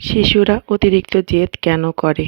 শিশুরা অতিরিক্ত জেদ কেন করে?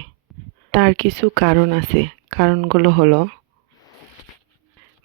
তার কিছু কারণ আছে। কারণগুলো হলো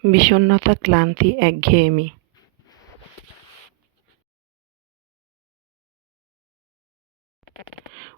বিষণ্ণতা, ক্লান্তি, একঘেয়েমি।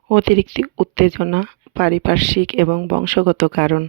অতিরিক্ত উত্তেজনা, পারিপার্শ্বিক এবং বংশগত কারণ।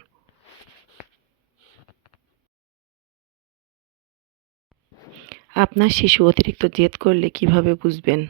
আপনার শিশু অতিরিক্ত জেদ করলে কিভাবে বুঝবেন?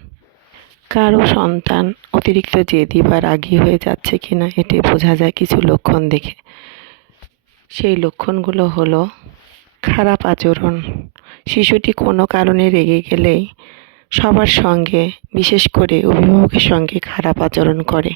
কারো সন্তান অতিরিক্ত জেদি বা রাগী হয়ে যাচ্ছে কিনা এটি বোঝা যায় কিছু লক্ষণ দেখে। সেই লক্ষণগুলো হলো খারাপ আচরণ। শিশুটি কোনো কারণে রেগে গেলেই সবার সঙ্গে, বিশেষ করে অভিভাবকের সঙ্গে খারাপ আচরণ করে।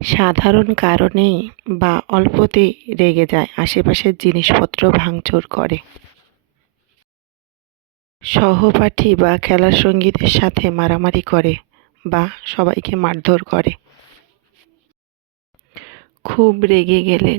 সাধারণ কারণেই বা অল্পতেই রেগে যায়, আশেপাশের জিনিসপত্র ভাঙচুর করে। সহপাঠী বা খেলার সঙ্গীদের সাথে মারামারি করে বা সবাইকে মারধর করে। খুব রেগে গেলে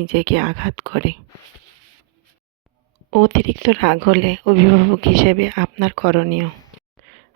নিজেকে আঘাত করে। অতিরিক্ত রাগ হলে অভিভাবক হিসেবে আপনার করণীয়: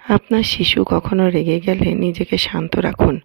আপনার শিশু কখনো রেগে গেলে নিজেকে শান্ত রাখুন।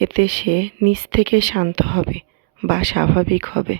এতে সে নিজ থেকে শান্ত হবে বা স্বাভাবিক হবে।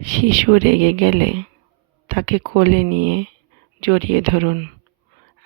শিশু রেগে গেলে তাকে কোলে নিয়ে জড়িয়ে ধরুন,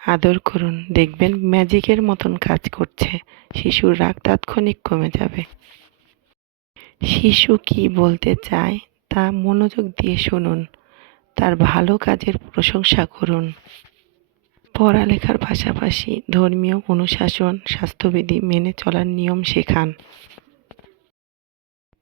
আদর করুন। দেখবেন ম্যাজিকের মতন কাজ করছে। শিশুর রাগ তাৎক্ষণিক কমে যাবে। শিশু কি বলতে চায় তা মনোযোগ দিয়ে শুনুন। তার ভালো কাজের প্রশংসা করুন। পড়ালেখার পাশাপাশি ধর্মীয় অনুশাসন, স্বাস্থ্যবিধি মেনে চলার নিয়ম শেখান।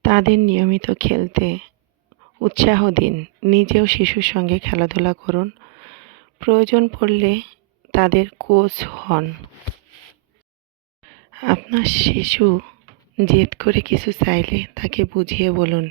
তাদের নিয়মিত খেলতে উৎসাহ দিন। নিজেও শিশুর সঙ্গে খেলাধুলা করুন। প্রয়োজন পড়লে তাদের কোচ হন। আপনার শিশু জেদ করে কিছু চাইলে তাকে বুঝিয়ে বলুন,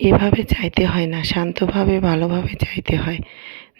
এভাবে চাইতে হয় না, শান্তভাবে ভালোভাবে চাইতে হয়।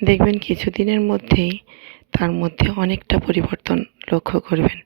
দেখবেন কিছুদিনের মধ্যেই তার মধ্যে অনেকটা পরিবর্তন লক্ষ্য করবেন।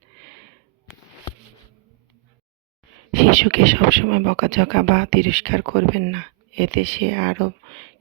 শিশুকে সবসময় বকাঝকা বা তিরস্কার করবেন না। এতে সে আরও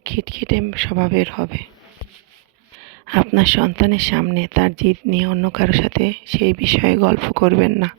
খিটখিটে স্বভাবের হবে। আপনার সন্তানের সামনে তার জিদ নিয়ে অন্য কারো সাথে সেই বিষয়ে গল্প করবেন না।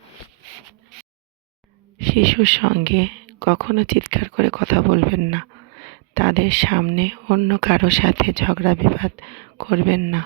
শিশুর সঙ্গে কখনো চিৎকার করে কথা বলবেন না। তাদের সামনে অন্য কারো সাথে ঝগড়া বিবাদ করবেন না।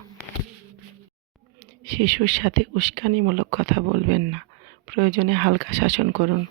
শিশুর সাথে উস্কানিমূলক কথা বলবেন না। প্রয়োজনে হালকা শাসন করুন।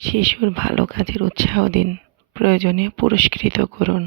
শিশুর ভালো কাজের উৎসাহ দিন, প্রয়োজনে পুরস্কৃত করুন।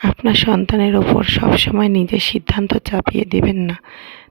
আপনার সন্তানের ওপর সবসময় নিজের সিদ্ধান্ত চাপিয়ে দেবেন না।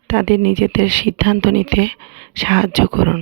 তাদের নিজেদের সিদ্ধান্ত নিতে সাহায্য করুন।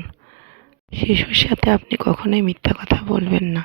শিশুর সাথে আপনি কখনোই মিথ্যা কথা বলবেন না।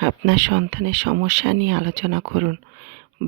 আপনার সন্তানের সমস্যা নিয়ে আলোচনা করুন।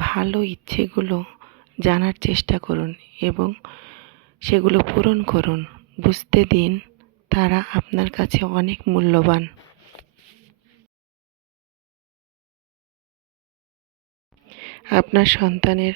ভালো ইচ্ছেগুলো জানার চেষ্টা করুন এবং সেগুলো পূরণ করুন। বুঝতে দিন তারা আপনার কাছে অনেক মূল্যবান। আপনার সন্তানের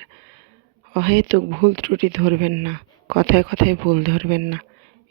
অহেতুক ভুল ত্রুটি ধরবেন না। কথায় কথায় ভুল ধরবেন না।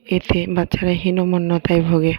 এতে বাচ্চারা হীনমন্যতায় ভোগে।